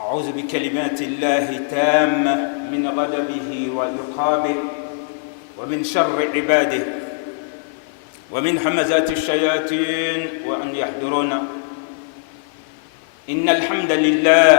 أعوذ بكلمات الله التامة من غضبه وعقابه ومن شر عباده ومن همزات الشياطين وأن يحضرون. إن الحمد لله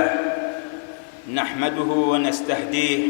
نحمده ونستهديه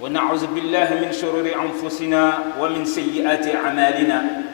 ونعوذ بالله من شرور أنفسنا ومن سيئات أعمالنا.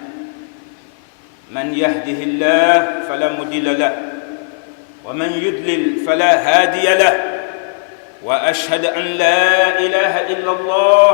من يهده الله فلا مضل له ومن يضلل فلا هادي له، وأشهد أن لا إله إلا الله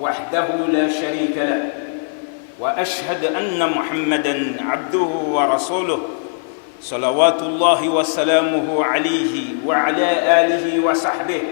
وحده لا شريك له، وأشهد أن محمدًا عبده ورسوله صلوات الله وسلامه عليه وعلى آله وصحبه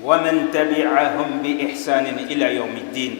ومن تبعهم بإحسان إلى يوم الدين.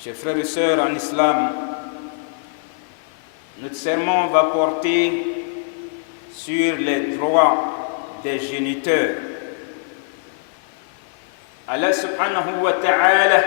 Chers frères et sœurs en islam, notre sermon va porter sur les droits des géniteurs. Allah subhanahu wa ta'ala,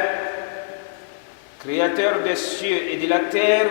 créateur des cieux et de la terre,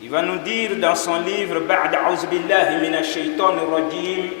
il va nous dire dans son livre Ba'da a'udhu billahi minash shaitanir rajim,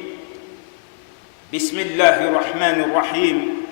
Bismillahir rahmanir rahim,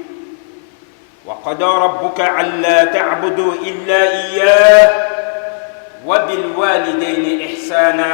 wa qada rabbuka alla ta'budu illa iyyah وبالوالدين إحسانا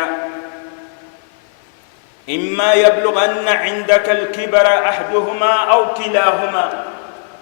إما يبلغن عندك الكبر أحدهما أو كلاهما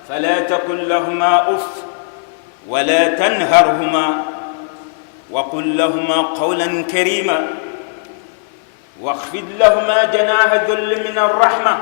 فلا تقل لهما أف ولا تنهرهما وقل لهما قولا كريما واخفض لهما جناح الذل من الرحمة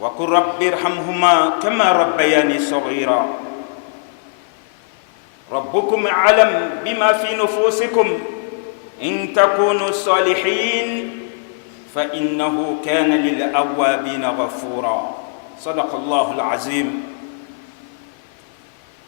وقل رب ارحمهما كما ربياني صغيرا ربكم أعلم بما في نفوسكم إن تكونوا صالحين فإنه كان للأوابين غفورا. صدق الله العظيم.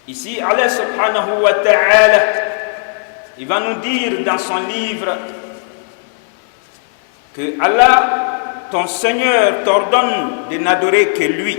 Ici, Allah subhanahu wa ta'ala, il va nous dire dans son livre que Allah, ton Seigneur, t'ordonne de n'adorer que lui.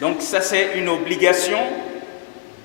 Donc ça, c'est une obligation.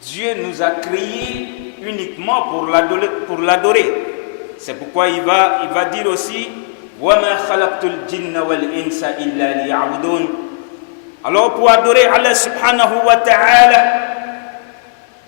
Dieu nous a créés uniquement pour l'adorer. C'est pourquoi il va dire aussi وَمَا خَلَقْتُ الْجِنَّ وَالْإِنسَ إِلَّا لِيَعْبُدُونَ. Alors pour adorer Allah subhanahu wa ta'ala,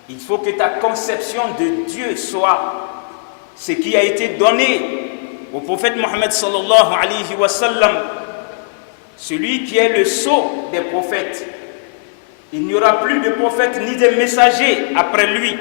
il faut que ta conception de Dieu soit ce qui a été donné au prophète Mohammed sallallahu alayhi wa sallam, celui qui est le sceau des prophètes. Il n'y aura plus de prophètes ni de messagers après lui.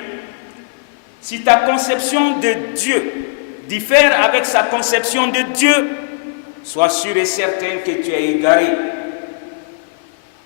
Si ta conception de Dieu diffère avec sa conception de Dieu, sois sûr et certain que tu es égaré.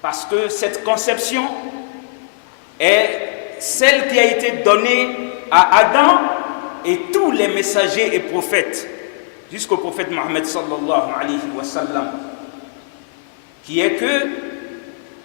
Parce que cette conception est celle qui a été donnée à Adam et tous les messagers et prophètes, jusqu'au prophète Mohammed sallallahu alayhi wa sallam, qui est que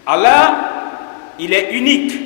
Allah, il est unique.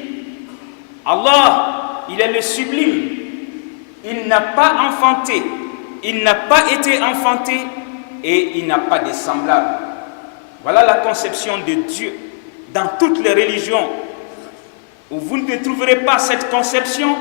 Allah, il est le sublime. Il n'a pas enfanté, il n'a pas été enfanté et il n'a pas de semblable. Voilà la conception de Dieu. Dans toutes les religions où vous ne trouverez pas cette conception,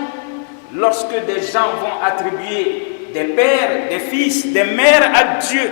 lorsque des gens vont attribuer des pères, des fils, des mères à Dieu,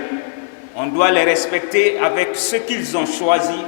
on doit les respecter avec ce qu'ils ont choisi.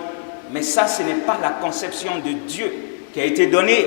Mais ça, ce n'est pas la conception de Dieu qui a été donnée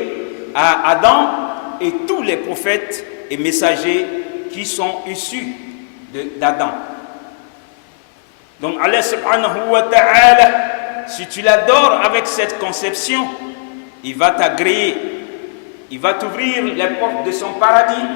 à Adam et tous les prophètes et messagers qui sont issus d'Adam. Donc Allah subhanahu wa ta'ala, si tu l'adores avec cette conception, il va t'agréer, il va t'ouvrir les portes de son paradis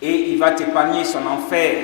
et il va t'épargner son enfer.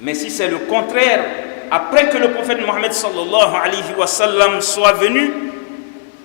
Mais si c'est le contraire, après que le prophète Mohammed sallallahu alayhi wa sallam soit venu,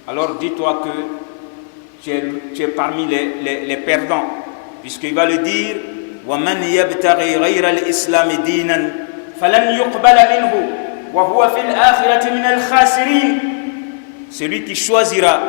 alors dis-toi que tu es parmi les perdants, puisqu'il va le dire وَمَنْ يَبْتَغِي غَيْرَ الْإِسْلَامِ دِينًا فَلَنْ يُقْبَلَ مِنْهُ وَهُوَ فِي الْآخِرَةِ مِنَ الْخَاسِرِينَ. Celui qui choisira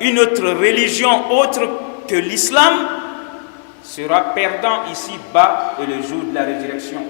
une autre religion autre que l'islam sera perdant ici-bas et le jour de la résurrection.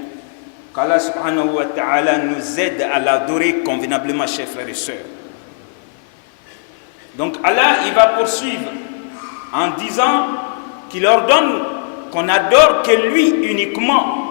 Qu'Allah subhanahu wa ta'ala nous aide à l'adorer convenablement, chers frères et sœurs. Donc Allah, il va poursuivre en disant qu'il ordonne qu'on adore que lui uniquement,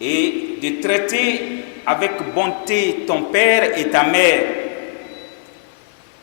et de traiter avec bonté ton père et ta mère.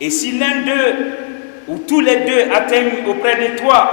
Et si l'un d'eux ou tous les deux atteignent auprès de toi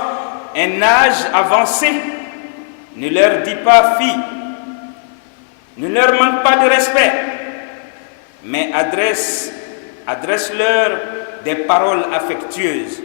un âge avancé, ne leur dis pas fille, ne leur manque pas de respect, mais adresse-leur des paroles affectueuses.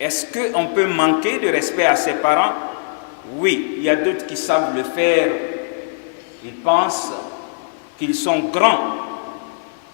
Est-ce qu'on peut manquer de respect à ses parents? Oui, il y a d'autres qui savent le faire. Ils pensent qu'ils sont grands.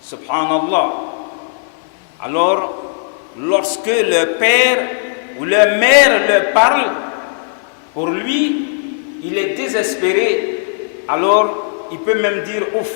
Subhanallah. Alors, lorsque le père ou la mère leur parle, pour lui, il est désespéré. Alors, il peut même dire ouf.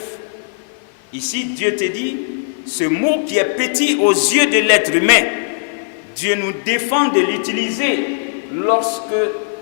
Ici, Dieu te dit, ce mot qui est petit aux yeux de l'être humain, Dieu nous défend de l'utiliser lorsque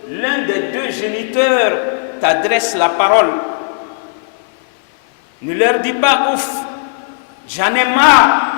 l'un des deux géniteurs t'adresse la parole. Ne leur dis pas ouf, j'en ai marre,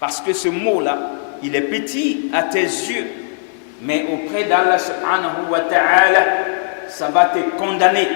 parce que ce mot-là, il est petit à tes yeux, mais auprès d'Allah subhanahu wa ta'ala, ça va te condamner.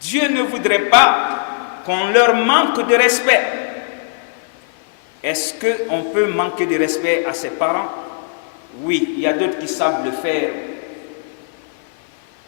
Dieu ne voudrait pas qu'on leur manque de respect. Est-ce qu'on peut manquer de respect à ses parents? Oui, il y a d'autres qui savent le faire.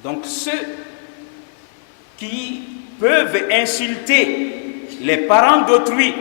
Donc ceux qui peuvent insulter les parents d'autrui,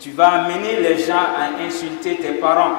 tu vas amener les gens à insulter tes parents,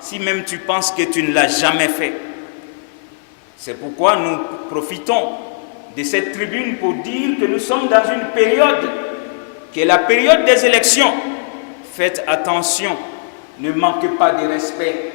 si même tu penses que tu ne l'as jamais fait. C'est pourquoi nous profitons de cette tribune pour dire que nous sommes dans une période qui est la période des élections. Faites attention, ne manquez pas de respect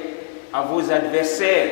à vos adversaires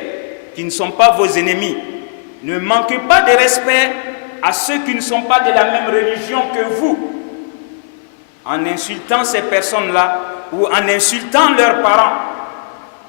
qui ne sont pas vos ennemis. Ne manquez pas de respect à ceux qui ne sont pas de la même religion que vous. En insultant ces personnes-là ou en insultant leurs parents.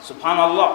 Subhanallah.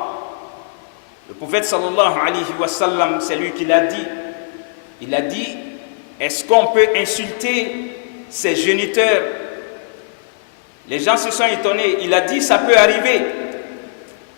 Le prophète sallallahu alayhi wa sallam, c'est lui qui l'a dit. Il a dit, est-ce qu'on peut insulter ses géniteurs? Les gens se sont étonnés. Il a dit, ça peut arriver.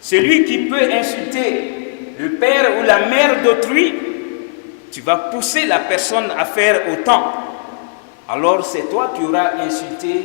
Celui qui peut insulter le père ou la mère d'autrui, tu vas pousser la personne à faire autant. Alors c'est toi qui auras insulté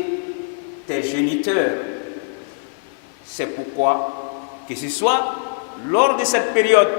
tes géniteurs. C'est pourquoi, que ce soit lors de cette période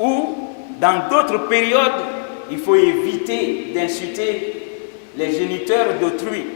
ou dans d'autres périodes, il faut éviter d'insulter les géniteurs d'autrui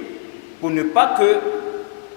pour ne pas que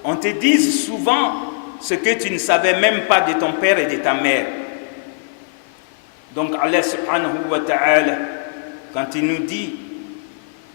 on te dise souvent ce que tu ne savais même pas de ton père et de ta mère. Donc Allah subhanahu wa ta'ala, quand il nous dit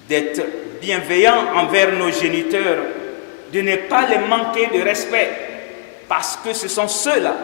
d'être bienveillant envers nos géniteurs, de ne pas les manquer de respect, parce que ce sont ceux-là,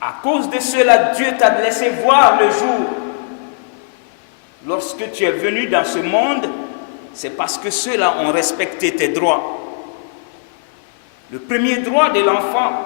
à cause de ceux-là, Dieu t'a laissé voir le jour. Lorsque tu es venu dans ce monde, c'est parce que ceux-là ont respecté tes droits. Le premier droit de l'enfant,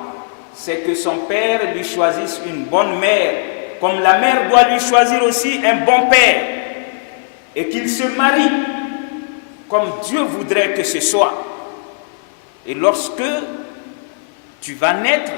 c'est que son père lui choisisse une bonne mère, comme la mère doit lui choisir aussi un bon père, et qu'il se marie comme Dieu voudrait que ce soit. Et lorsque tu vas naître,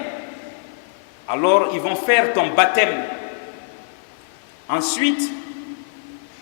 alors ils vont faire ton baptême. Ensuite,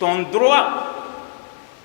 ton droit,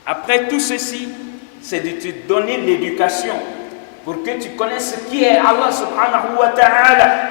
après tout ceci, c'est de te donner l'éducation pour que tu connaisses qui est Allah subhanahu wa ta'ala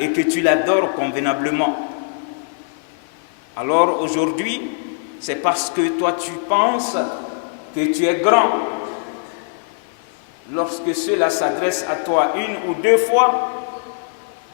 et que tu l'adores convenablement. Alors aujourd'hui, c'est parce que toi tu penses que tu es grand. Lorsque cela s'adresse à toi une ou deux fois,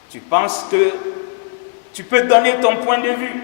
tu penses que tu peux donner ton point de vue.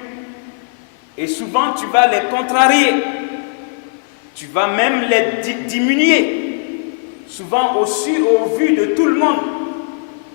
Et souvent tu vas les contrarier. Tu vas même les diminuer. Souvent au vu de tout le monde.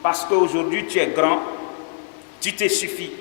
Parce qu'aujourd'hui tu es grand, tu te suffis.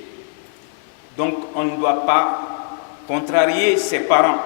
Donc on ne doit pas contrarier ses parents.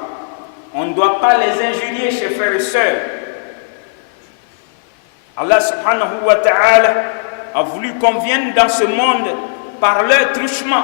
On ne doit pas les injurier, chers frères et sœurs. Allah subhanahu wa ta'ala a voulu qu'on vienne dans ce monde par leur truchement.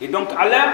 Et donc Allah,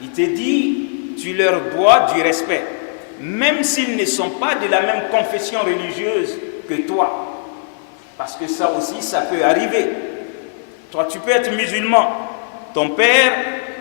il te dit, tu leur dois du respect, même s'ils ne sont pas de la même confession religieuse que toi. Parce que ça aussi, ça peut arriver. Toi, tu peux être musulman. Ton père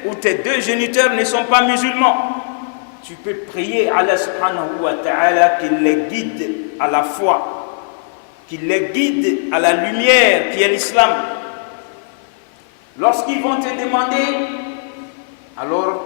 ou tes deux géniteurs ne sont pas musulmans. Tu peux prier à Allah subhanahu wa ta'ala qu'il les guide à la foi, qu'il les guide à la lumière qui est l'islam. Lorsqu'ils vont te demander, alors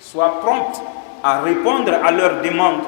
sois prompt à répondre à leurs demandes.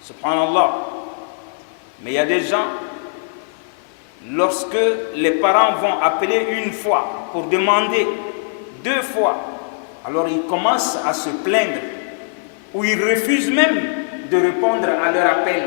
Subhanallah. Mais il y a des gens, lorsque les parents vont appeler une fois pour demander, deux fois, alors ils commencent à se plaindre ou ils refusent même de répondre à leur appel.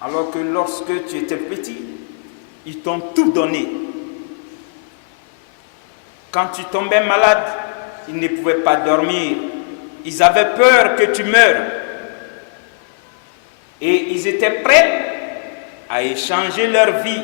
Alors que lorsque tu étais petit, ils t'ont tout donné. Quand tu tombais malade, ils ne pouvaient pas dormir. Ils avaient peur que tu meures. Et ils étaient prêts à échanger leur vie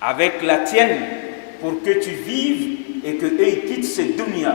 avec la tienne pour que tu vives et qu'eux ils quittent ce dunya.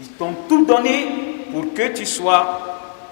Ils t'ont tout donné pour que tu sois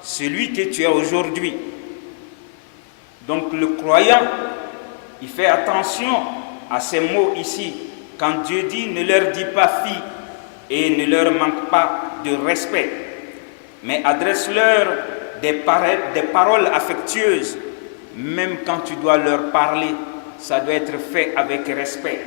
celui que tu es aujourd'hui. Donc le croyant, il fait attention à ces mots ici. Quand Dieu dit, ne leur dis pas fille et ne leur manque pas de respect, mais adresse-leur des paroles affectueuses. Même quand tu dois leur parler, ça doit être fait avec respect.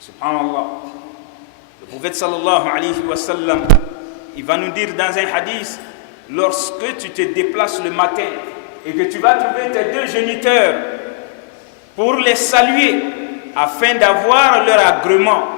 Subhanallah. Le prophète sallallahu alayhi wa sallam, il va nous dire dans un hadith, lorsque tu te déplaces le matin et que tu vas trouver tes deux géniteurs pour les saluer afin d'avoir leur agrément,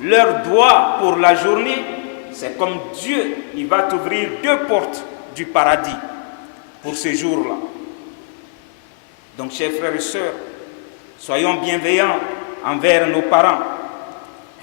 leur doigt pour la journée, c'est comme Dieu, il va t'ouvrir deux portes du paradis pour ce jour-là. Donc, chers frères et sœurs, soyons bienveillants envers nos parents.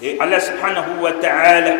Et Allah subhanahu wa ta'ala,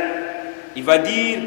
il va dire,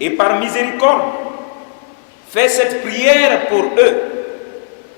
et par miséricorde, fais cette prière pour eux.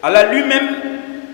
Allah lui-même,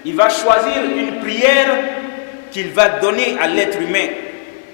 il va choisir une prière qu'il va donner à l'être humain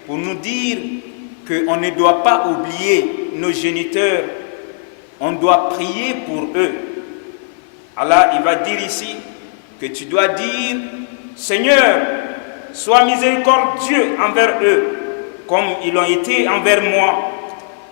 pour nous dire qu'on ne doit pas oublier nos géniteurs, on doit prier pour eux. Allah, il va dire ici que tu dois dire, Seigneur, sois miséricordieux envers eux, comme ils l'ont été envers moi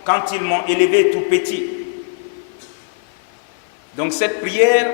quand ils m'ont élevé tout petit. Donc cette prière,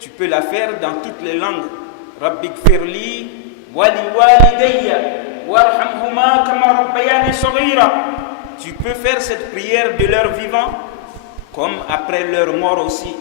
tu peux la faire dans toutes les langues. Rabbi gfirli wali walidayya warhamhuma kama rabbayani saghira. Tu peux faire cette prière de leur vivant comme après leur mort aussi.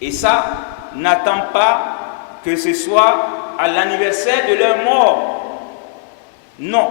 Et ça, n'attend pas que ce soit à l'anniversaire de leur mort. Non,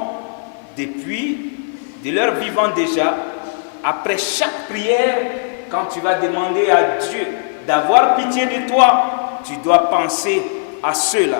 depuis de leur vivant déjà, après chaque prière, quand tu vas demander à Dieu d'avoir pitié de toi, tu dois penser à ceux-là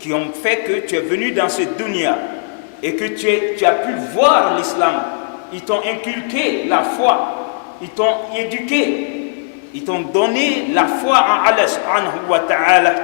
qui ont fait que tu es venu dans ce dunya et que tu as pu voir l'islam. Ils t'ont inculqué la foi, ils t'ont éduqué, ils t'ont donné la foi en Allah subhanahu wa ta'ala.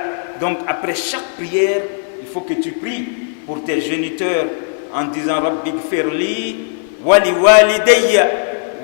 Donc après chaque prière, il faut que tu pries pour tes géniteurs en disant Rabbi gfirli wali walidayya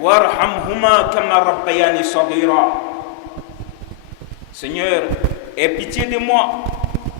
warhamhuma kama rabbayani saghira. Seigneur, aie pitié de moi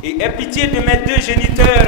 et aie pitié de mes deux géniteurs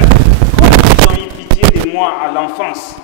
comme ils ont eu pitié de moi à l'enfance.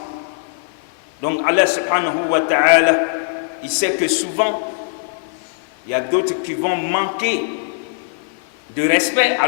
Donc Allah subhanahu wa ta'ala, il sait que souvent il y a d'autres qui vont manquer de respect à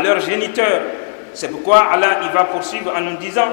leurs géniteurs. C'est pourquoi Allah il va poursuivre en nous disant,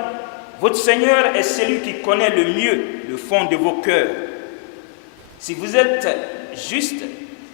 votre Seigneur est celui qui connaît le mieux le fond de vos cœurs. Si vous êtes juste,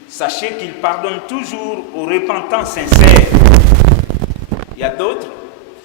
sachez qu'il pardonne toujours aux repentants sincères. Il y a d'autres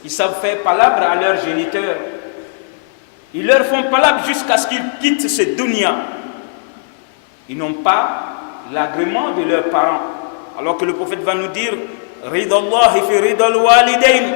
qui savent faire palabre à leurs géniteurs. Ils leur font palabre jusqu'à ce qu'ils quittent ce dunya. Ils n'ont pas l'agrément de leurs parents. Alors que le prophète va nous dire Ridallahi fi ridal walidain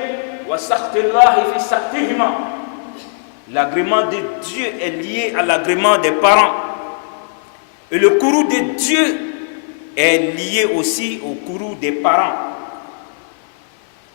wa sakhtillahi fi sakhtihima. L'agrément de Dieu est lié à l'agrément des parents. Et le courroux de Dieu est lié aussi au courroux des parents.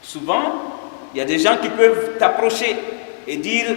Souvent, il y a des gens qui peuvent t'approcher et dire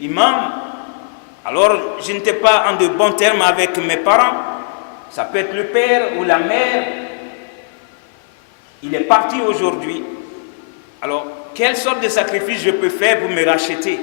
Imam, alors je n'étais pas en de bons termes avec mes parents, Ça peut être le père ou la mère. Il est parti aujourd'hui. Alors, quelle sorte de sacrifice je peux faire pour me racheter?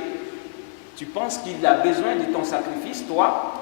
Tu penses qu'il a besoin de ton sacrifice, toi?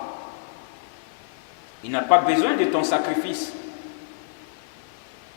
Il n'a pas besoin de ton sacrifice.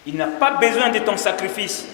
Il n'a pas besoin de ton sacrifice.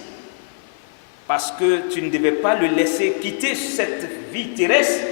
Parce que tu ne devais pas le laisser quitter cette vie terrestre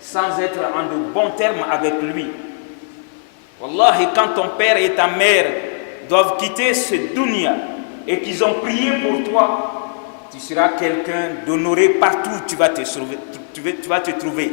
sans être en de bons termes avec lui. Wallahi, quand ton père et ta mère doivent quitter ce dunya et qu'ils ont prié pour toi, tu seras quelqu'un d'honoré partout où tu vas te trouver.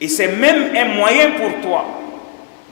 Et c'est même un moyen pour toi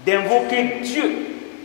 d'invoquer Dieu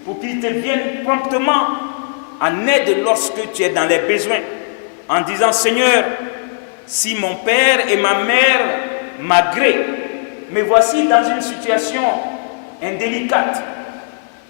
pour qu'il te vienne promptement en aide lorsque tu es dans les besoins, en disant: Seigneur, si mon père et ma mère m'agréent, me voici dans une situation indélicate,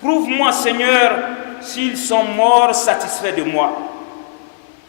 prouve-moi, Seigneur, s'ils sont morts satisfaits de moi.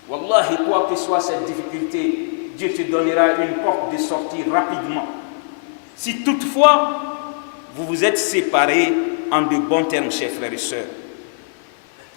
Wallahi, quoi que soit cette difficulté, Dieu te donnera une porte de sortie rapidement. Si toutefois vous vous êtes séparés en de bons termes, chers frères et sœurs,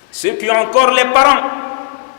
ceux qui ont encore les parents,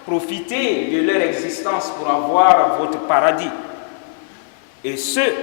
profitez de leur existence pour avoir votre paradis. Et ceux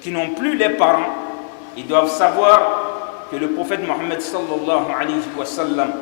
qui n'ont plus les parents, ils doivent savoir que le prophète Mohammed sallallahu alayhi wa sallam,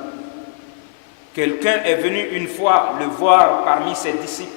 quelqu'un est venu une fois le voir parmi ses disciples.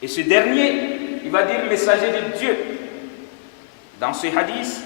Et ce dernier, il va dire: messager de Dieu. Dans ce hadith,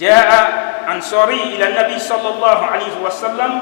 جاء أنصاري إلى النبي صلى الله عليه وسلم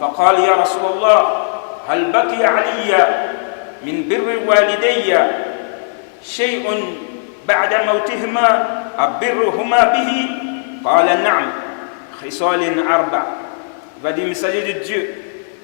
فقال: يا رسول الله هل بقي علي من بر والدي شيء بعد موتهما أبرهما به؟ قال نعم خصال أربع. Il va dire: messager de Dieu,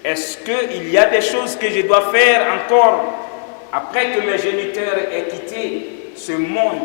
est-ce qu'il y a des choses que je dois faire encore après que mes géniteurs aient quitté ce monde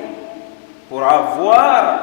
pour avoir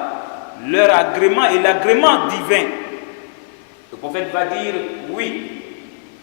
leur agrément et l'agrément divin? Le prophète va dire: oui,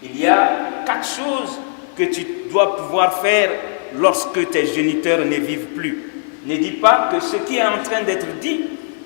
il y a 4 choses que tu dois pouvoir faire lorsque tes géniteurs ne vivent plus. Ne dis pas que ce qui est en train d'être dit,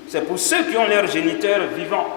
c'est pour ceux qui ont leurs géniteurs vivants.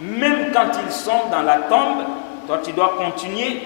Même quand ils sont dans la tombe, toi tu dois continuer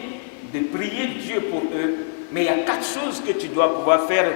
de prier Dieu pour eux. Mais il y a 4 choses que tu dois pouvoir faire,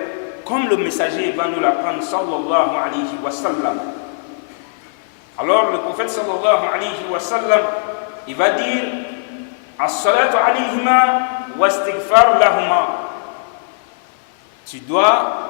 comme le messager va nous l'apprendre, sallallahu alayhi wa sallam. Alors le prophète sallallahu alayhi wa sallam, il va dire: as-salatu alayhima wa istighfar lahuma. Tu dois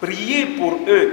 prier pour eux,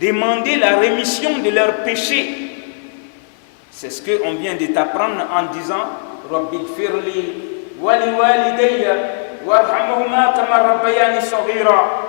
demander la rémission de leurs péchés. C'est ce qu'on vient de t'apprendre en disant: Rabbi gfirli wa li walidayya warhamhuma kama rabbayani saghira.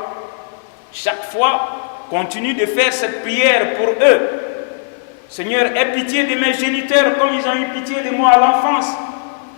Chaque fois, continue de faire cette prière pour eux. Seigneur, aie pitié de mes géniteurs comme ils ont eu pitié de moi à l'enfance.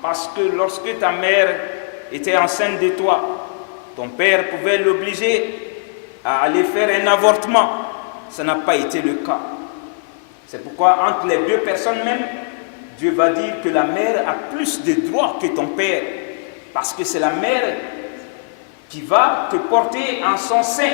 Parce que lorsque ta mère était enceinte de toi, ton père pouvait l'obliger à aller faire un avortement. Ça n'a pas été le cas. C'est pourquoi entre les 2 personnes même, Dieu va dire que la mère a plus de droits que ton père. Parce que c'est la mère qui va te porter en son sein,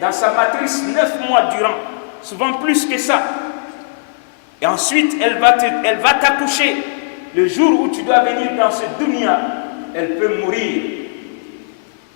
dans sa matrice, 9 mois durant. Souvent plus que ça. Et ensuite, elle va t'accoucher. Le jour où tu dois venir dans ce dunya, elle peut mourir.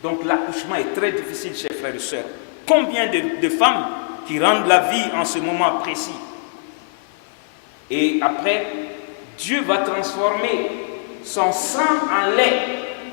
Donc l'accouchement est très difficile, chers frères et sœurs. Combien de femmes qui rendent la vie en ce moment précis? Et après, Dieu va transformer son sang en lait.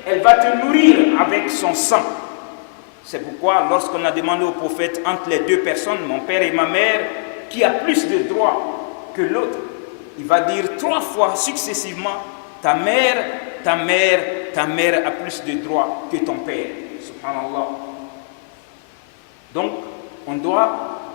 Elle va te nourrir avec son sang. C'est pourquoi lorsqu'on a demandé au prophète, entre les 2 personnes, mon père et ma mère, qui a plus de droits que l'autre, il va dire 3 fois successivement: ta mère, ta mère, ta mère a plus de droits que ton père. Subhanallah. Donc, on doit,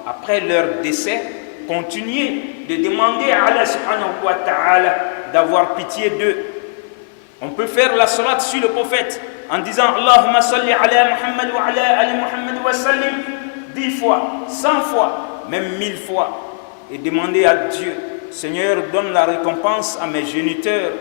après leur décès, continuer de demander à Allah subhanahu wa ta'ala d'avoir pitié d'eux. On peut faire la salat sur le prophète en disant: Allahumma salli ala Muhammad wa ala ali Muhammad wa sallim 10 fois, 100 fois, même 1000 fois. Et demander à Dieu: Seigneur, donne la récompense à mes géniteurs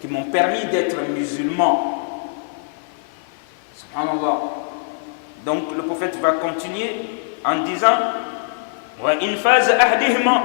qui m'ont permis d'être musulman. Subhanallah. Donc le prophète va continuer en disant: Wa in faz ahdihima,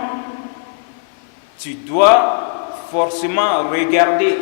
tu dois forcément regarder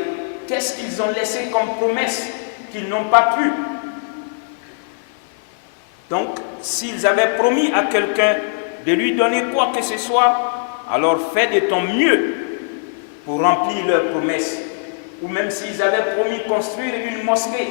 qu'est-ce qu'ils ont laissé comme promesse qu'ils n'ont pas pu. Donc, s'ils avaient promis à quelqu'un de lui donner quoi que ce soit, alors fais de ton mieux pour remplir leurs promesses. Ou même s'ils avaient promis construire une mosquée,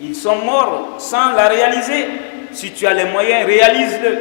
ils sont morts sans la réaliser. Si tu as les moyens, réalise-le.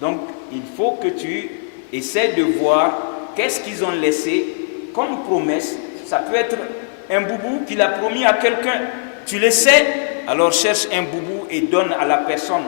Donc, il faut que tu essaies de voir qu'est-ce qu'ils ont laissé comme promesse. Ça peut être un boubou qu'il a promis à quelqu'un. Tu le sais, alors cherche un boubou et donne à la personne.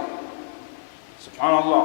Subhanallah.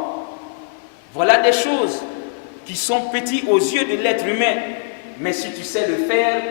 Voilà des choses qui sont petites aux yeux de l'être humain. Mais si tu sais le faire,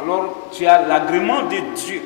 alors tu as l'agrément de Dieu.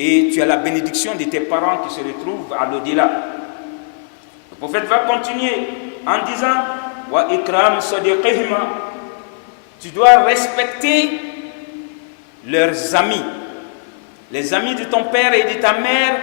Et tu as la bénédiction de tes parents qui se retrouvent à l'au-delà. Le prophète va continuer en disant Wa ikram sadiqihima. Tu dois respecter leurs amis. Les amis de ton père et de ta mère,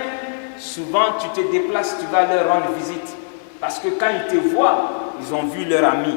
souvent tu te déplaces, tu vas leur rendre visite. Parce que quand ils te voient, ils ont vu leur ami.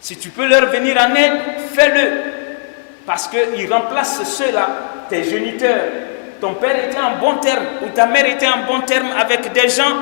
Si tu peux leur venir en aide, fais-le. Parce qu'ils remplacent ceux-là, tes géniteurs. Ton père était en bon terme ou ta mère était en bon terme avec des gens.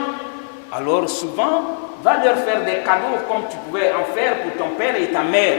Alors souvent, va leur faire des cadeaux comme tu pouvais en faire pour ton père et ta mère.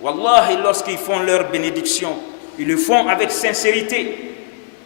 Wallahi, lorsqu'ils font leur bénédiction, ils le font avec sincérité.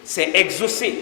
C'est exaucé.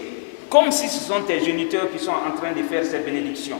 Comme si ce sont tes géniteurs qui sont en train de faire ces bénédictions.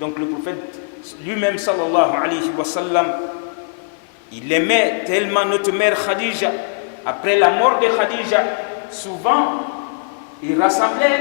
Donc le prophète lui-même, sallallahu alayhi wa sallam, il aimait tellement notre mère Khadija. Après la mort de Khadija, souvent, il rassemblait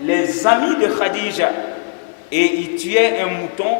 les amis de Khadija et il tuait un mouton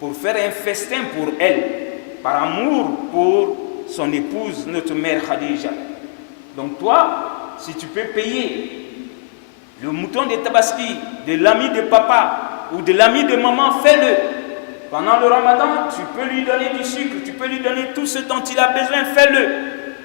pour faire un festin pour elle, par amour pour son épouse, notre mère Khadija. Donc toi, si tu peux payer le mouton de Tabaski, de l'ami de papa ou de l'ami de maman, fais-le. Pendant le Ramadan, tu peux lui donner du sucre, tu peux lui donner tout ce dont il a besoin, fais-le.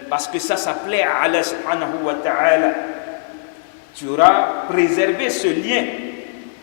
Parce que ça plaît à Allah subhanahu wa ta'ala. Tu auras préservé ce lien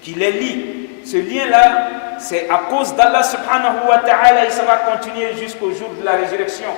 qui les lie. Ce lien-là, c'est à cause d'Allah subhanahu wa ta'ala et ça va continuer jusqu'au jour de la résurrection.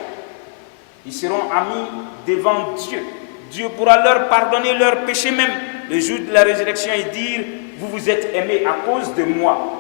Ils seront amis devant Dieu. Dieu pourra leur pardonner leurs péchés même le jour de la résurrection et dire « Vous vous êtes aimés à cause de moi ».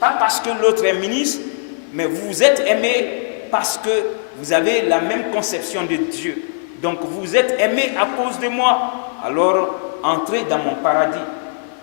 Pas parce que l'autre est ministre, mais vous vous êtes aimés parce que vous avez la même conception de Dieu. Donc vous êtes aimés à cause de moi. Alors entrez dans mon paradis.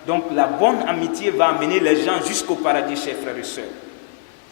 Donc la bonne amitié va amener les gens jusqu'au paradis, chers frères et sœurs.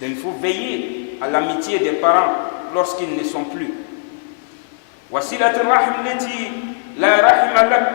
Donc il faut veiller à l'amitié des parents lorsqu'ils ne sont plus. وصلة الرحم التي لا رحم لك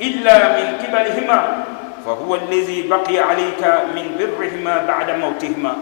إلا من قبلهما فهو الذي بقي عليك من برهما بعد موتهما.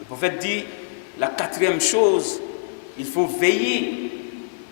Le prophète dit, la quatrième chose, il faut veiller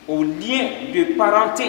aux liens de parenté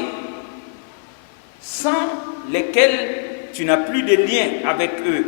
sans lesquels tu n'as plus de lien avec eux.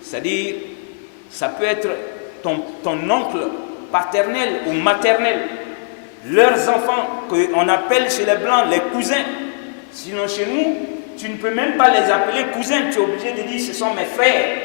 C'est-à-dire, ça peut être ton oncle paternel ou maternel, leurs enfants, qu'on appelle chez les Blancs les cousins. Sinon, chez nous, tu ne peux même pas les appeler cousins, tu es obligé de dire ce sont mes frères.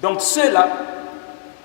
Donc ceux-là,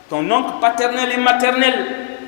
ton oncle paternel et maternel,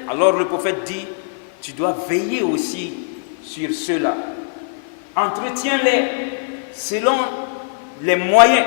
alors le prophète dit, tu dois veiller aussi sur ceux-là. Entretiens-les selon les moyens.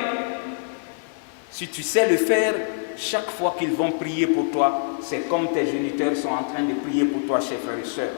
Si tu sais le faire, chaque fois qu'ils vont prier pour toi, c'est comme tes géniteurs sont en train de prier pour toi, chers frères et sœurs.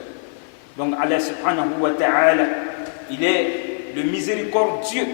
Donc Allah subhanahu wa ta'ala, il est le miséricordieux.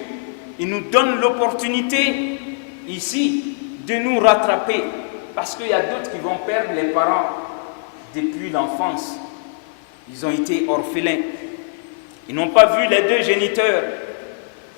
Il nous donne l'opportunité ici de nous rattraper. Parce qu'il y a d'autres qui vont perdre les parents depuis l'enfance. Ils ont été orphelins. Ils n'ont pas vu les deux géniteurs.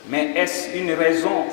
Mais est-ce une raison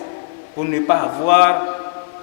pour ne pas avoir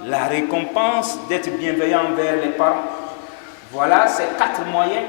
la récompense d'être bienveillant envers les parents? Voilà ces 4 moyens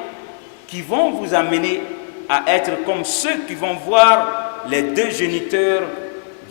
qui vont vous amener à être comme ceux qui vont voir les deux géniteurs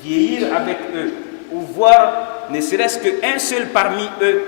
vieillir avec eux, ou voir ne serait-ce qu'un seul parmi eux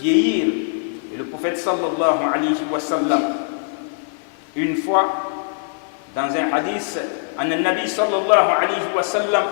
vieillir. Et le prophète sallallahu alayhi wa sallam, une fois, dans un hadith, an al-Nabi sallallahu alayhi wa sallam,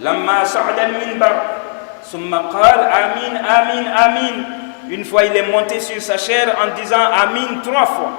lamma sa'ada al-minbar, ثم قال آمين آمين آمين une fois il est monté sur sa chair en disant Amin 3 fois.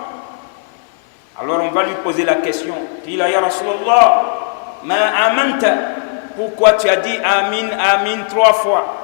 Alors on va lui poser la question. Qila ya Rasulallah, ma amanta, pourquoi tu as dit Amin, Amin 3 fois?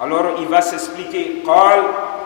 Alors il va s'expliquer. Qal,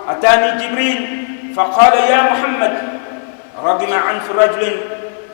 atani Jibril, faqala ya Muhammad, ragima anf rajulin,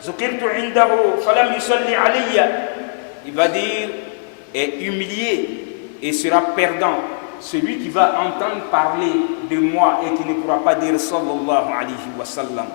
zukirtu indahu, falam yusalli alayya. Il va dire, est humilié et sera perdant celui qui va entendre parler de moi et qui ne pourra pas dire sallallahu alayhi wa sallam.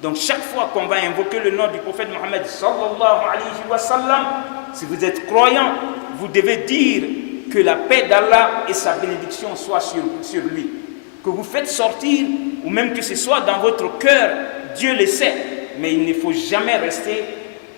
Donc chaque fois qu'on va invoquer le nom du prophète Mohammed sallallahu alayhi wa sallam, si vous êtes croyant, vous devez dire que la paix d'Allah et sa bénédiction soient sur lui. Que vous faites sortir, ou même que ce soit dans votre cœur, Dieu le sait. Mais il ne faut jamais rester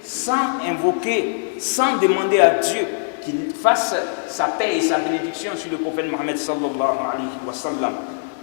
sans invoquer, sans demander à Dieu qu'il fasse sa paix et sa bénédiction sur le prophète Mohammed sallallahu alayhi wa sallam.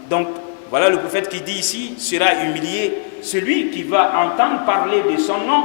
Donc, voilà le prophète qui dit ici, sera humilié celui qui va entendre parler de son nom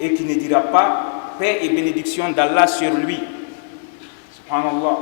et qui ne dira pas paix et bénédiction d'Allah sur lui. Subhanallah.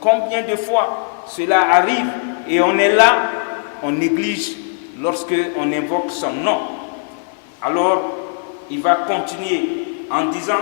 Combien de fois cela arrive et on est là, on néglige lorsque on invoque son nom. Alors, il va continuer en disant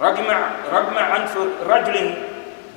Ragma anf rajulin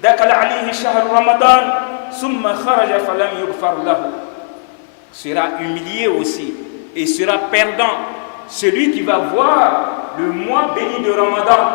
dakala alayhi shahr Ramadan summa kharaja falam yughfar lahu. Sera humilié aussi et sera perdant celui qui va voir le mois béni de Ramadan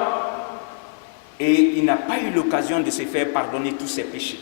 et il n'a pas eu l'occasion de se faire pardonner tous ses péchés.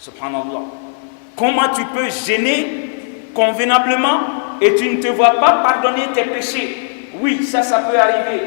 Subhanallah. Comment tu peux jeûner convenablement et tu ne te vois pas pardonner tes péchés? Oui, ça peut arriver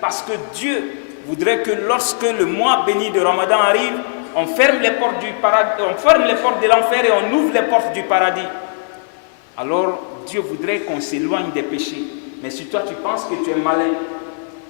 parce que Dieu voudrait que lorsque le mois béni de Ramadan arrive, on ferme les portes du paradis, on ferme les portes de l'enfer et on ouvre les portes du paradis. Alors Dieu voudrait qu'on s'éloigne des péchés. Mais si toi tu penses que tu es malin,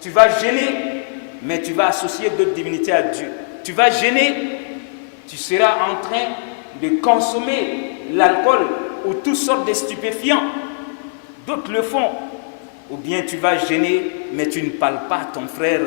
tu vas jeûner, mais tu vas associer d'autres divinités à Dieu. Tu vas jeûner, tu seras en train de consommer l'alcool ou toutes sortes de stupéfiants. D'autres le font. Ou bien tu vas jeûner, mais tu ne parles pas à ton frère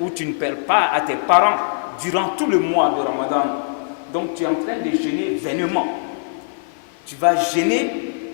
ou tu ne parles pas à tes parents durant tout le mois de Ramadan. Donc tu es en train de jeûner vainement. Tu vas jeûner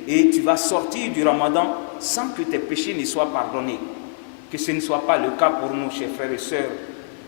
et tu vas sortir du Ramadan sans que tes péchés ne soient pardonnés. Que ce ne soit pas le cas pour nous, chers frères et sœurs.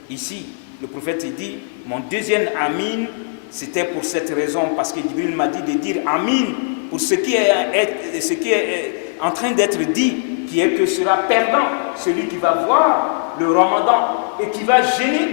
Ici, le prophète dit, mon deuxième Amin, c'était pour cette raison, parce que Jibril m'a dit de dire Amin pour ce qui est en train d'être dit, qui est que sera perdant celui qui va voir le Ramadan et qui va jeûner.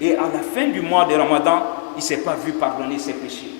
Et à la fin du mois de Ramadan, il ne s'est pas vu pardonner ses péchés.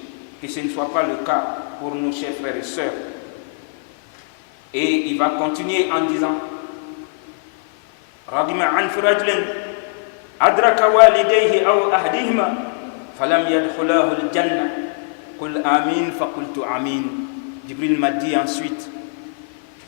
Que ce ne soit pas le cas pour nous, chers frères et sœurs. Et il va continuer en disant Ragima anf rajulin adraka walidayhi aw ahdihima falam yadkhulahu al-jannah qul amin faqultu amin. Jibril m'a dit ensuite,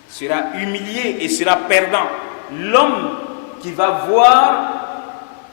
sera humilié et sera perdant l'homme qui va voir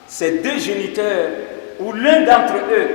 ses deux géniteurs ou l'un d'entre eux.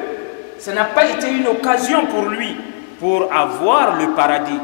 Ça n'a pas été une occasion pour lui pour avoir le paradis.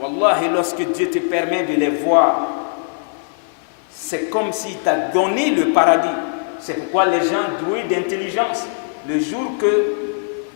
Wallahi, lorsque Dieu te permet de les voir, c'est comme s'il t'a donné le paradis. C'est pourquoi les gens doués d'intelligence, le jour que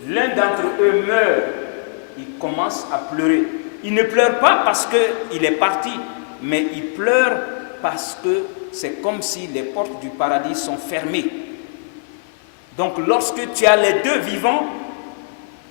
l'un d'entre eux meurt, ils commencent à pleurer. Ils ne pleurent pas parce qu'il est parti, mais ils pleurent parce que c'est comme si les portes du paradis sont fermées. Donc lorsque tu as les deux vivants,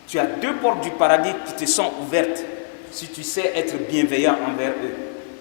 tu as deux portes du paradis qui te sont ouvertes, si tu sais être bienveillant envers eux.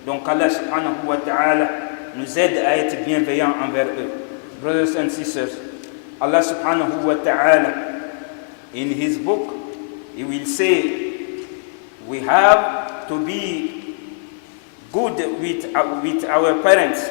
Donc Allah subhanahu wa ta'ala nous aide à être bienveillants envers eux. Brothers and sisters, Allah subhanahu wa ta'ala, in his book, he will say, we have to be good with our parents.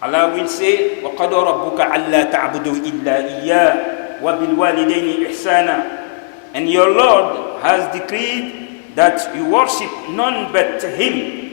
Allah will say, وَقَدَ رَبُّكَ أَلَّا تَعْبُدُوا إِلَّا إِيَّاهُ وَبِالْوَالِدَيْنِ إِحْسَانًا. And your Lord has decreed that you worship none but Him.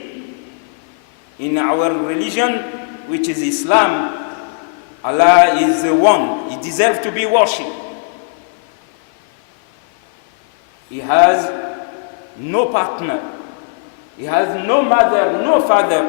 In our religion, which is Islam, Allah is the one. He deserves to be worshipped. He has no partner. He has no mother, no father.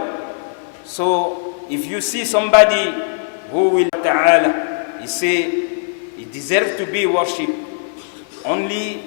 So if you see somebody who will ta'ala, he say he deserves to be worshipped, only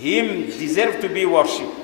him deserves to be worshipped.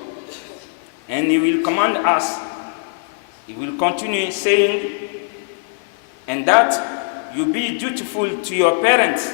And he will command us. He will continue saying, and that you be dutiful to your parents.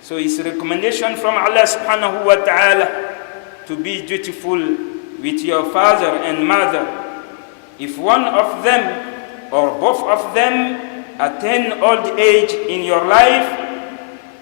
So it's a recommendation from Allah subhanahu wa ta'ala to be dutiful with your father and mother. If one of them or both of them attain old age in your life,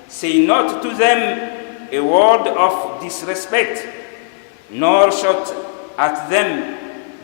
say not to them a word of disrespect, nor shout at them,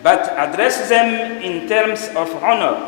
but address them in terms of honor.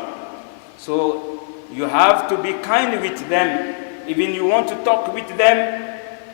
So you have to be kind with them. Even you want to talk with them,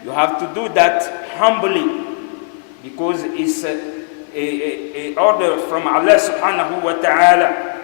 you have to do that humbly, because it's a order from Allah subhanahu wa ta'ala.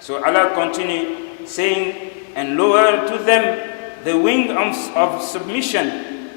So Allah continue saying, and lower to them the wing of submission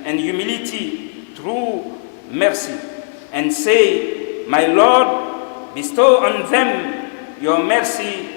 and humility through mercy, and say, my Lord, bestow on them your mercy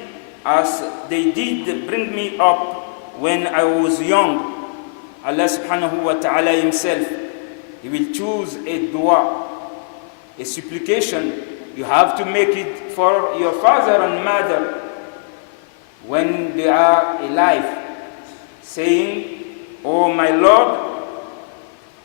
as they did bring me up when I was young. Allah subhanahu wa ta'ala himself, he will choose a dua, a supplication. You have to make it for your father and mother when they are alive, saying, oh my Lord,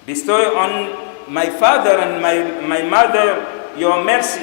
bestow on my father and my mother your mercy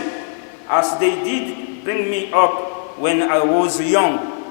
as they did bring me up when I was young.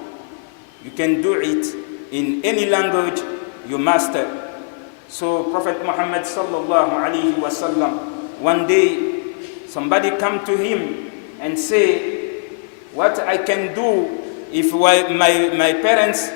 You can do it in any language you master. So Prophet Muhammad sallallahu alaihi wasallam, one day somebody come to him and say, what I can do if my parents,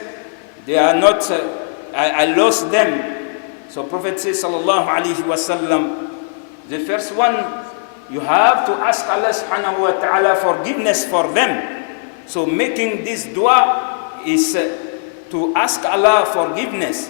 they are not, I lost them. So Prophet says sallallahu alaihi wasallam, the first one, you have to ask Allah subhanahu wa ta'ala forgiveness for them. So making this dua is to ask Allah forgiveness.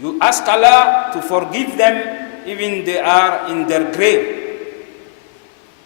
You ask Allah to forgive them even they are in their grave.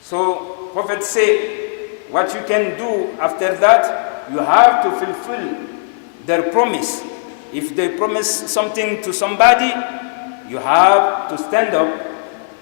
So Prophet say, what you can do after that, you have to fulfill their promise. If they promise something to somebody, you have to stand up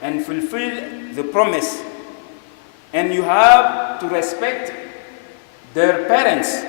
and fulfill the promise. And you have to respect their parents.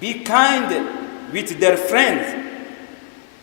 Be kind with their friends.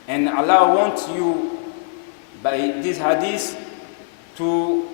And Allah wants you, by this hadith, to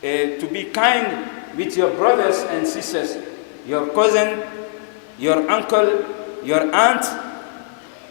be kind with your brothers and sisters, your cousin, your uncle, your aunt.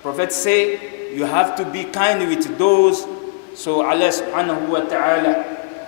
Prophet say, you have to be kind with those, so Allah subhanahu wa ta'ala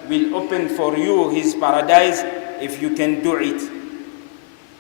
will open for you his paradise if you can do it.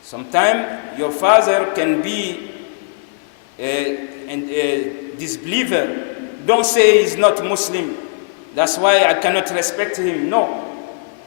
Sometimes your father can be a disbeliever. Don't say he's not Muslim, that's why I cannot respect him. No,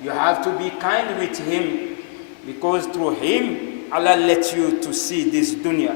you have to be kind with him, because through him Allah lets you to see this dunya.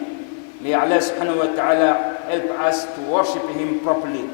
May Allah subhanahu wa ta'ala help us to worship him properly.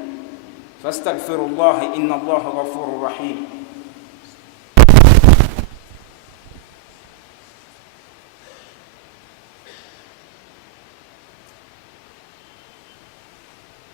Fastaghfirullah, inna Allah ghafurur rahim.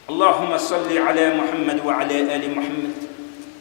اللهم صل على محمد وعلى آل محمد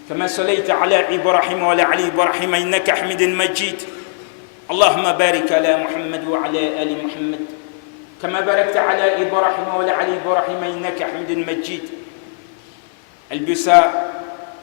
كما صليت على إبراهيم وعلى آل إبراهيم إنك حميد مجيد. اللهم بارك على محمد وعلى آل محمد كما باركت على إبراهيم وعلى آل إبراهيم إنك حميد مجيد. البسا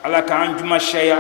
على كان جمع الشيا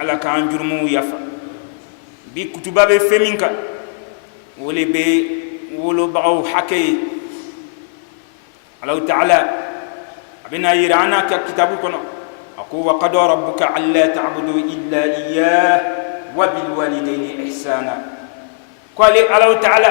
على كان جرمو يفا بكتبا بفمينك ولي بي ولو بغو حكي الله تعالى بنا يرانا كتابكنا أقول وقضى ربك ألا تعبدوا إلا إياه وبالوالدين إحسانا. قال الله تعالى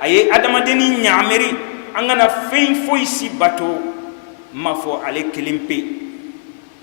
أي أدم ديني نعمري أننا فين فويسي باتو ما فو عليك كلمبي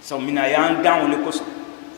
سو منا يان داون لكوس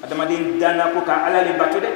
أدم دين دانا كوكا على لباتو ده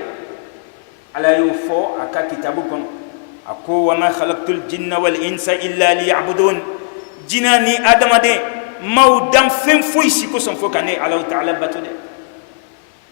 على يوفو أكا كتابكنا أقول وما خلقت الجن والإنس إلا ليعبدون. جناني أدم دين mau dam fen foy si ko son fokane Allah ta'ala bato de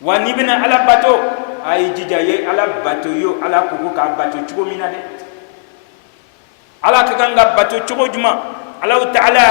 wani bina ala bato ay jijaye ala bato yo ala ko ka bato chugo mina de ala ka ganga bato chugo juma Allah ta'ala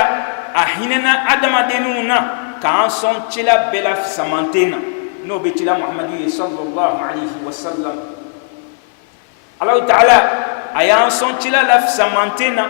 ahinana adama denuna k'an sɔn cila bɛɛ la fisamanten na n'o bɛ cila Muhamadu ye sallallahu alayhi wa sallam. Allahu Ta'ala a y'an sɔn cila la fisamanten na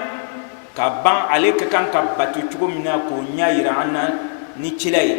ka ban ale ka kan ka bato cogo min na k'o ɲɛ yira an na ni cila ye.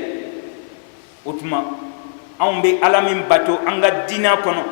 O tuma anw bɛ Ala min bato an ka diinɛ kɔnɔ,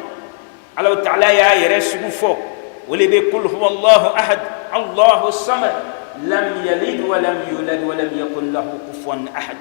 Allahu Ta'ala y'a yɛrɛ sugu fɔ, o le bɛ kul huwallahu ahad Allahu samad lam yalid wa lam yulad wa lam yakun lahu kufuwan ahad.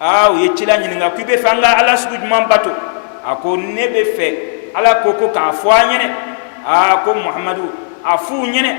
O ye cila ɲininka k'i bɛ fɛ an ka Ala sugu jumɛn bato? A ko ne bɛ fɛ Ala ko k'a fɔ an ɲɛna, ko Muhamadu a f'u ɲɛna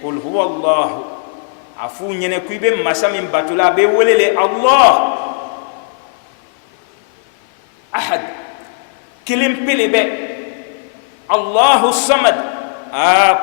kul huwallahu, a f'u ɲɛna k'i bɛ masa min bato la a bɛ welele Allah ahad, kelen pe le bɛ, Allahu samad,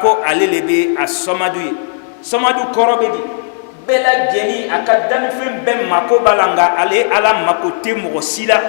ko ale le bɛ a samadu ye. Samadu kɔrɔ bɛ di bɛɛ lajɛlen a ka dannifɛn bɛɛ mako b'a la nka ale Ala mako tɛ mɔgɔ si la.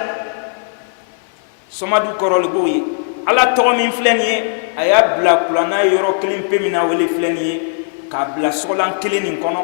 Samadu kɔrɔ le b'o ye. Ala tɔgɔ min filɛ nin ye a y'a bila kuranna yɔrɔ kelen pe min na o le filɛ nin ye, k'a bila sɔgɔlan kelen nin kɔnɔ.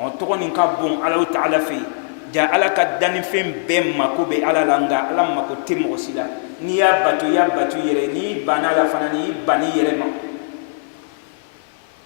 O tɔgɔ nin ka bon Alahu Ta'ala fɛ yen. Ja Ala ka dannifɛn bɛɛ mako bɛ Ala la nka Ala mako tɛ mɔgɔ si la. N'i y'a bato i y'a bato i yɛrɛ, n'i banna la fana n'i banna i yɛrɛ ma.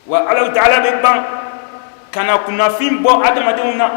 Wa Alahu Ta'ala bɛ ban kana kunnafin bɔ adamadenw na,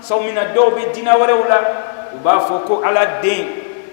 sabu min na dɔw bɛ diinɛ wɛrɛw la u b'a fɔ ko Ala den,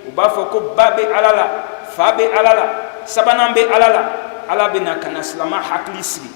u b'a fɔ ko ba bɛ Ala la, fa bɛ Ala la, sabanan bɛ Ala la. Ala bɛ na kana silama hakili sigi,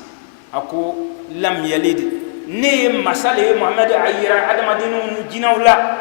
a ko lam yalid, ne ye masa le ye Muhamadu a yira adamadenw ni jinɛw la,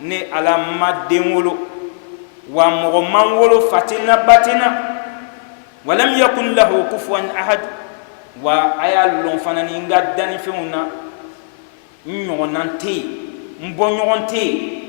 ne Ala ma den wolo wa mɔgɔ man wolo fatina batina, wa lam yakun lahu kufuwan ahad, wa a y'a lɔn fana ni n ka dannifɛnw na n ɲɔgɔnna tɛ yen, n bɔɲɔgɔn tɛ yen.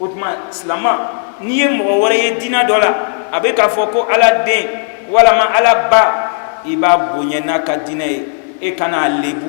O tuma silama n'i ye mɔgɔ wɛrɛ ye diinɛ dɔ la a bɛ k'a fɔ ko Ala den walama Ala ba, i b'a bonya n'a ka diinɛ ye, e kana lebu,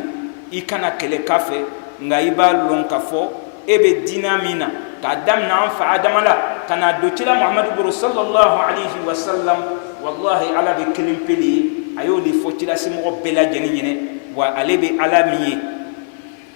i kana kɛlɛ k'a fɛ, nka i b'a lɔn k'a fɔ e bɛ diinɛ min na k'a daminɛ an fa Adama la ka na don cila Muhamadu bolo sallallahu alayhi wa sallam. Wallahi Ala bɛ kelen pe de ye, a y'o de fɔ cilasimɔgɔ bɛɛ lajɛlen ɲɛna, wa ale bɛ Ala min ye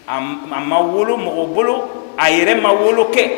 a ma wolo mɔgɔ bolo, a yɛrɛ ma wolo kɛ,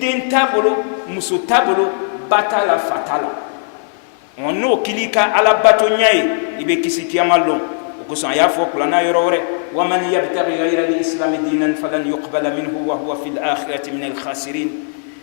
den t'a bolo, muso t'a bolo, ba t'a la, fa t'a la. N'o kili ka Ala bato ɲɛ ye i bɛ kisi kiyama lɔn. O kosɔn a y'a fɔ kuranna yɔrɔ wɛrɛ, wa man yabtaghi ghayra al-islami diinan falan yuqbala minhu wa huwa fil akhirati min al-khasirin.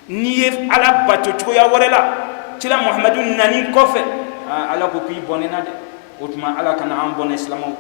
N'i ye Ala bato cogoya wɛrɛ la cila Muhamadu nani kɔfɛ, Ala ko k'i bɔnɛ na dɛ. O tuma Ala kana an bɔnɛ silamɛw,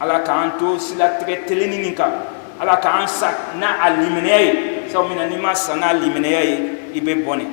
Ala k'an to sila tigɛ telenin nin kan, Ala k'an sa n'a a liminɛya ye, sabu min na n'i ma sa n'a liminɛya ye i bɛ bɔnɛ.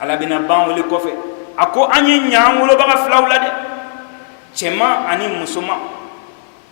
Ala bɛna ban wele kɔfɛ, a ko an ye ɲɛ an wolobaga filaw la dɛ, cɛman ani musoman.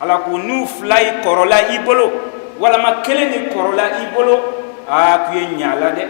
Ala ko n'u fila yi kɔrɔla i bolo walama kelen de kɔrɔla i bolo, k'u ye ɲɛ a la dɛ.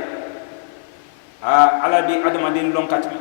Ala bɛ adamaden lɔn ka tɛmɛ.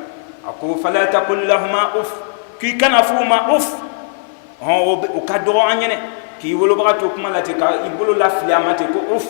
A ko fala taqul lahuma uf, k'i kana f'u ma uf. O ka dɔgɔ an ɲɛnɛ k'i wolobaga to kuma la ten, ka i bolo lafili a ma ten ko uf,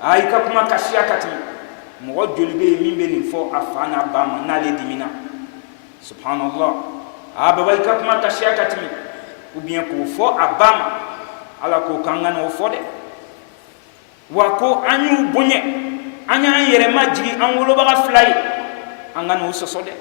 i ka kuma kasiya ka tɛmɛ. Mɔgɔ joli bɛ yen min bɛ nin fɔ a fa n'a ba ma n'ale dimina? Subhanallah. Baba i ka kuma kasiya ka tɛmɛ, ou bien k'o fɔ a ba ma. Ala ko k'an ka n'o fɔ dɛ. Wa ko an y'u bonya, an y'an yɛrɛ majigi an wolobaga fila ye, an ka n'o sɔsɔ dɛ.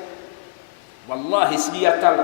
Wallahi sigiya t'a la.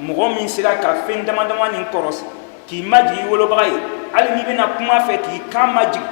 Mɔgɔ min sera ka fɛn dama dama nin kɔrɔsi k'i majigi i wolobaga ye, hali n'i bɛna kuma fɛ k'i kan majigi,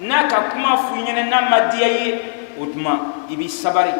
n'a ka kuma f'i ɲɛna n'a ma diya i ye, o tuma i bɛ sabari,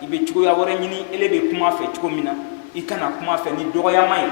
i bɛ cogoya wɛrɛ ɲini ele bɛ kuma fɛ cogo min na. I kana kuma fɛ ni dɔgɔyama ye,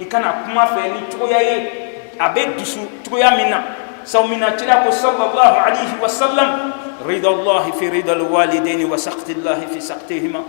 i kana kuma fɛ ni cogoya ye a bɛ dusu cogoya min na. Sabu min na cila ko sallallahu alayhi wa sallam, ridallahi fi ridal walidaini wa saqtillahi fi saqtihima,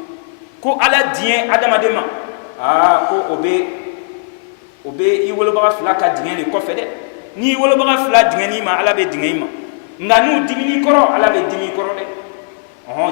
ko Ala diɲɛ adamaden ma, ko o bɛ i wolobaga fila ka diɲɛ de kɔfɛ dɛ. N'i wolobaga fila diŋɛn'i ma, Ala bɛ diŋɛ i ma, nka n'u dimini kɔrɔ, Ala bɛ dimi kɔrɔ dɛ.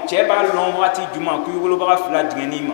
Cɛ b'a lɔn waati jumɛn k'i wolobaga fila diŋɛn'i ma?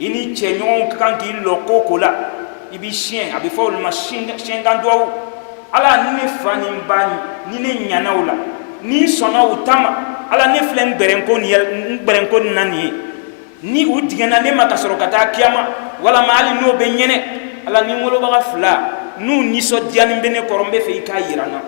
I ni cɛ ɲɔgɔn ka kan k'i lɔ ko ko la, i b'i siɲɛ, a bɛ fɔ olu ma siɲɛkan duwawu. Ala ni ne fa ni n ba ni ne ɲana o la, ni sɔnna u ta ma, Ala ne filɛ n gbɛrɛnko nin na nin ye, ni u diŋɛna ne ma ka sɔrɔ ka taa kiyama, walama hali n'o bɛ ɲɛnɛ, Ala ni n wolobaga fila n'u nisɔndiyalen bɛ ne kɔrɔ, n bɛ fɛ i k'a yira n na.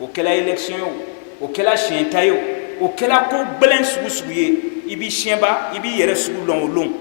O kɛla élection ye o, o kɛla siɲɛta ye o kɛla ko gbɛlɛn sugu sugu ye i b'i siɲɛba i b'i yɛrɛ sugu lɔn o lon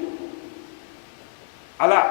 ala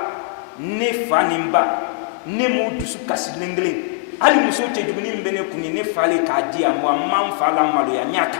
ne fa ni n ba ne m'o dusu kasilen kelen hali muso cɛjugunin min bɛ ne kun ne falen k'a di yan wa n ma n fa lamaloya n y'a ta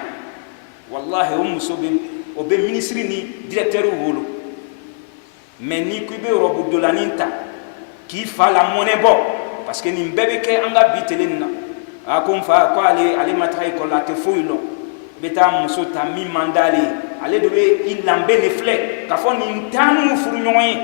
wallahi o muso o bɛ minisiri ni directeur wolo mais n'i ko i bɛ robe dolanin ta k'i fa la mɔnɛ bɔ parce que nin bɛɛ bɛ kɛ an ka bi tele nin na a ko n fa ko ale ma taga école la a tɛ foyi lɔn i bɛ taa muso ta min man d'ale ye ale de bɛ i lanbe de filɛ k'a fɔ nin t'an n'u furu ɲɔgɔn ye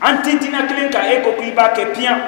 an tɛ diinɛ kelen kan e ko k'i b'a kɛ piyan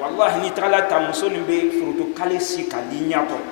wallahi n'i tagala ta muso nin bɛ foronto kale si ka di ɲɛ kɔrɔ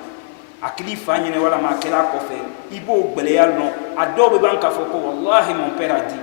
a kili fa ɲinɛ walama a kɛla kɔfɛ i b'o gbɛlɛya lɔn a dɔw bɛ ban k'a fɔ ko wallahi mon père a dit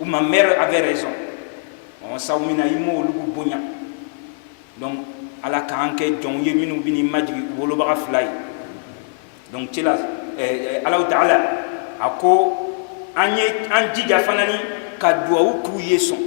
ou ma mère avait raison sabu min na i m'olu bonya donc ala k'an kɛ jɔnw ye minnu bɛ n'i majigi wolobaga fila ye donc ci la alahu taala a ko an jija fana ni ka duwawu k'u ye sɔn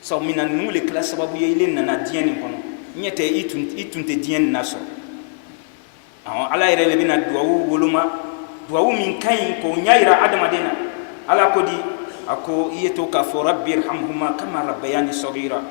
sabu min na ninnu le kɛla sababu ye ile nana diɲɛ nin kɔnɔ ɲɛ tɛ i tun tɛ diɲɛ nin na sɔrɔ ala yɛrɛ le bɛna duwawu woloma duwawu min ka ɲi k'o ɲɛ yira adamaden na ala ko di a ko i ye to k'a fɔ rabbi irhamhuma kama rabbayani sagira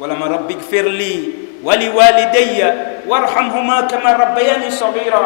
walama rabbi gfirli wali walidayya warhamhuma kama rabbayani sagira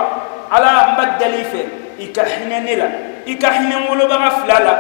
ala n ba dali fɛ i ka hinɛ ne la i ka hinɛ wolobaga fila la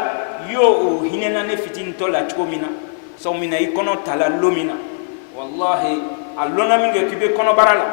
yo o hinɛna ne fitinitɔ la cogo min na sabu min na i kɔnɔ tala lo min na wallahi a lɔnna min kɛ k'i bɛ kɔnɔbara la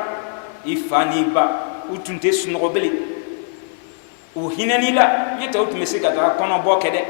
i fa n'i ba u tun tɛ sunɔgɔ bilen u hinɛn'i la ɲɛ tɛ u tun bɛ se ka taga kɔnɔbɔ kɛ dɛ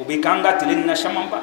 o bɛ k'an ka tele nin na caman ba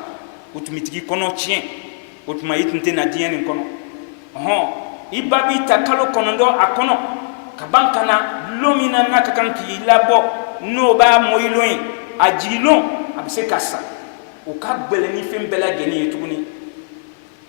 u tun bɛ tigi kɔnɔ tiɲɛ o tuma i tun tɛ na diɲɛ nin kɔnɔ i ba b'i ta kalo 9 a kɔnɔ ka ban ka na lon min na n'a ka kan k'i labɔ n'o b'a mɔyilon ye a jigilon a bɛ se ka sa o ka gbɛlɛn ni fɛn bɛɛ lajɛlen ye tuguni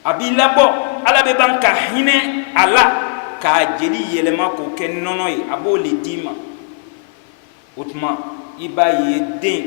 a b'i labɔ ala bɛ ban ka hinɛ a la k'a jeli yɛlɛma k'o kɛ nɔnɔ ye a b'o le d'i ma o tuma i b'a ye den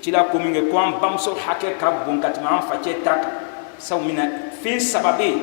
cila ko min kɛ ko an bamuso hakɛ ka bon ka tɛmɛ an facɛ ta kan sabu min na fɛn saba bɛ yen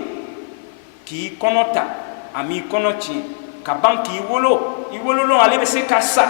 k'i kɔnɔ ta a m'i kɔnɔ tiɲɛ ka ban k'i wolo i wololon ale bɛ se ka sa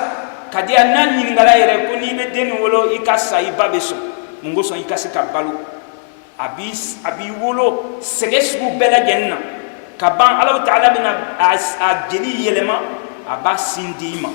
ka di a n'a ɲininkala yɛrɛ ko n'i bɛ den nin wolo i ka sa i ba bɛ sɔn mun kosɔn i ka se ka balo a b'i wolo sɛgɛ sugu bɛɛ lajɛlen na ka ban Alahu Taala bɛna a jeli yɛlɛma a b'a sin di i ma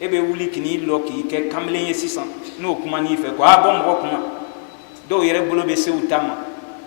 e bɛ wuli k'i lɔ k'i kɛ kamalen ye sisan n'o kuma n'i fɛ ko a bɔ mɔgɔ kunna dɔw yɛrɛ bolo bɛ se u ta ma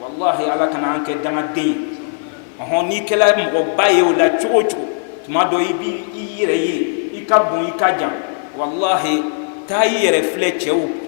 wallahi ala kana an kɛ dangaden ye n'i kɛla mɔgɔba ye o la cogo o cogo tuma dɔ i b'i yɛrɛ ye i ka bon i ka jan wallahi taa i yɛrɛ filɛ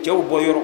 cɛw bɔ yɔrɔ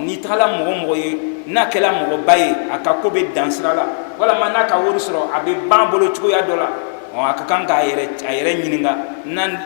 n'i tagala mɔgɔ ye n'a kɛla mɔgɔba ye a ka ko bɛ dan sira la walama n'a ka wari sɔrɔ a bɛ ban bolo cogoya dɔ la a ka kan k'a yɛrɛ ɲininka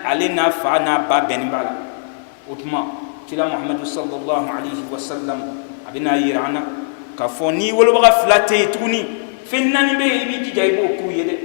ale n'a fa n'a ba bɛnnen b'a la o tuma kira Muhamadu sallallahu alaihi wa sallam a bɛna yira an na k'a fɔ ni wolobaga fila tɛ yen tuguni fɛn naani bɛ yen i b'i jija i b'o k'u ye dɛ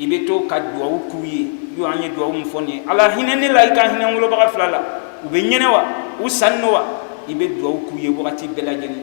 i bɛ to ka duwawu k'u ye yo an ye duwawu min fɔ nin ye ala hinɛ ne la i ka hinɛ wolobaga fila la u bɛ ɲɛnɛ wa u sannen wa i bɛ duwawu k'u ye wagati bɛɛ lajɛlen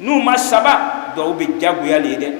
n'u ma saba duwawu bɛ diyagoya le ye dɛ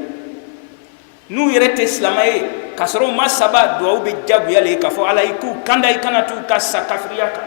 n'u yɛrɛ tɛ silamɛ ye k'a sɔrɔ u ma saba duwawu bɛ diyagoya le ye k'a fɔ ala i k'u kanda i kana t'u ka sa kafiriya kan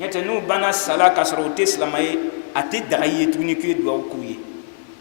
ɲɛ tɛ n'u banna sala k'a sɔrɔ u tɛ silamɛ ye a tɛ daga i ye tuguni k'i ye duwawu k'u ye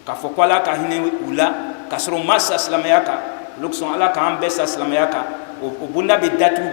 k'a fɔ ko ala ka hinɛ u la k'a sɔrɔ u ma sa silamɛya kan olu sɔn ala k'an bɛɛ sa silamɛya kan o bonda bɛ datugu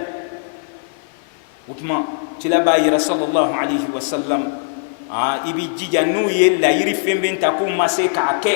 o tuma cila b'a yira sallallahu alaihi wa sallam i b'i jija n'u ye layiri fɛn bɛn ta k'u ma se k'a kɛ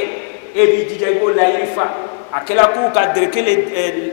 e b'i jija i b'o layiri fa a kɛla k'u ka dereke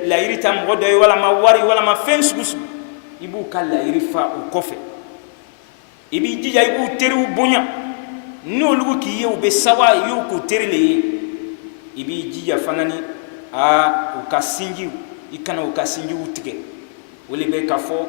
layiri ta mɔgɔ dɔ ye walama wari walama fɛn sugu sugu i b'u ka layiri fa o kɔfɛ i b'i jija i b'u teriw bonya n'olu k'i ye u bɛ sawa i y'u k'u teri le ye i b'i jija fana ni u ka sinjiw i kana u ka sinjiw tigɛ o le bɛ k'a fɔ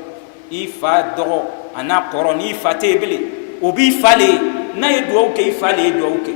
i fa dɔgɔ a n'a kɔrɔ n'i fa tɛ yen bilen o b'i fa le ye n'a ye duwawu kɛ i fa le ye duwawu kɛ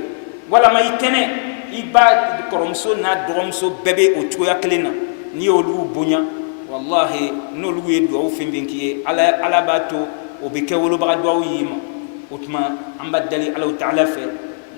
walama i tɛnɛ i ba kɔrɔmuso n'a dɔgɔmuso bɛɛ bɛ o cogoya kelen na n'i y'olu bonya wallahi n'olu ye duwawu fɛn fɛn k'i ye ala b'a to o bɛ kɛ wolobaga duwawu y'i ma o tuma an b'a dali Alahu Taala fɛ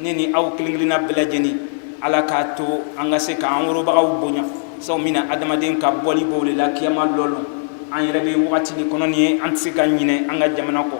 ne ni aw kelen kelenna bɛɛ lajɛlen ala k'a to an ka se k'an wolobagaw bonya sabu min na adamaden ka bɔli b'o le la kiyama lɔlɔn an yɛrɛ bɛ wagati de kɔnɔ nin ye an tɛ se ka ɲinɛ an ka jamana kɔ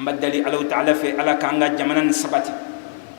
an b'a dali Alahu Taala fɛ Ala k'an ka jamana ni sabati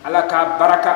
Ala k'a baraka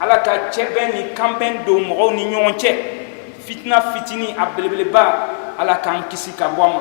Ala ka cɛbɛn ni kanbɛn don mɔgɔw ni ɲɔgɔn cɛ fitina fitini a belebeleba Ala k'an kisi ka bɔ a ma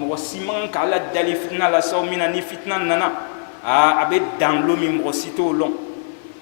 mɔgɔ si man kan k'Ala dali fitina la sabu min na ni fitina nana a bɛ dan lo min mɔgɔ si t'o lɔn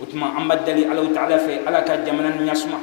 o tuma an b'a dali Alahu Taala fɛ Ala ka jamana ni ɲasuma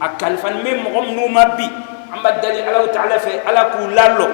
a kalifani bɛ mɔgɔ minnu ma bi an b'a dali Alahu Taala fɛ Ala k'u lalɔ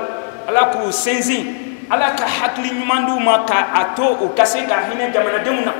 Ala k'u sinsin Ala ka hakili ɲuman d'u ma k'a to u ka se ka hinɛ jamanadenw na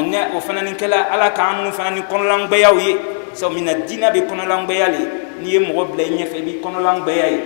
ne o fana ni kɛla Ala k'an n'u fana ni kɔnɔlangbɛyaw ye sabu min na diinɛ bɛ kɔnɔlangbɛya le n'i ye mɔgɔ bila i ɲɛfɛ i b'i kɔnɔlangbɛya ye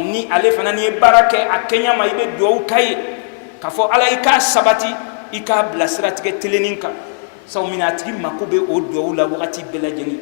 ni ale fana n'i ye baara kɛ a kɛɲɛ ma i bɛ duwawu k'a ye k'a fɔ Ala i k'a sabati i k'a bila siratigɛ tilennin kan sabu min na a tigi mako bɛ o duwawu la wagati bɛɛ lajɛlen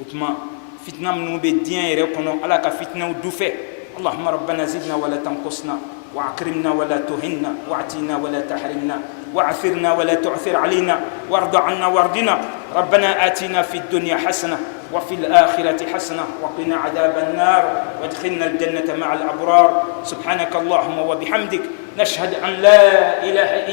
o tuma fitina minnu bɛ diɲɛ yɛrɛ kɔnɔ Ala ka fitinaw du fɛ Allahumma rabbana zidna wala tanqusna وأكرمنا ولا تهنا واعتنا ولا تحرمنا وعثرنا ولا تعثر علينا وارض عنا وارضنا ربنا آتنا في الدنيا حسنة وفي الآخرة حسنة وقنا عذاب النار وادخلنا الجنة مع الأبرار سبحانك اللهم وبحمدك نشهد أن لا إله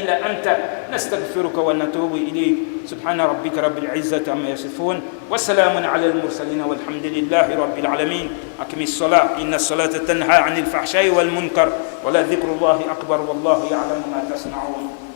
إلا أنت نستغفرك ونتوب إليك سبحان ربك رب العزة عما يصفون وسلام على المرسلين والحمد لله رب العالمين أقم الصلاة إن الصلاة تنهى عن الفحشاء والمنكر ولذكر الله أكبر والله يعلم ما تصنعون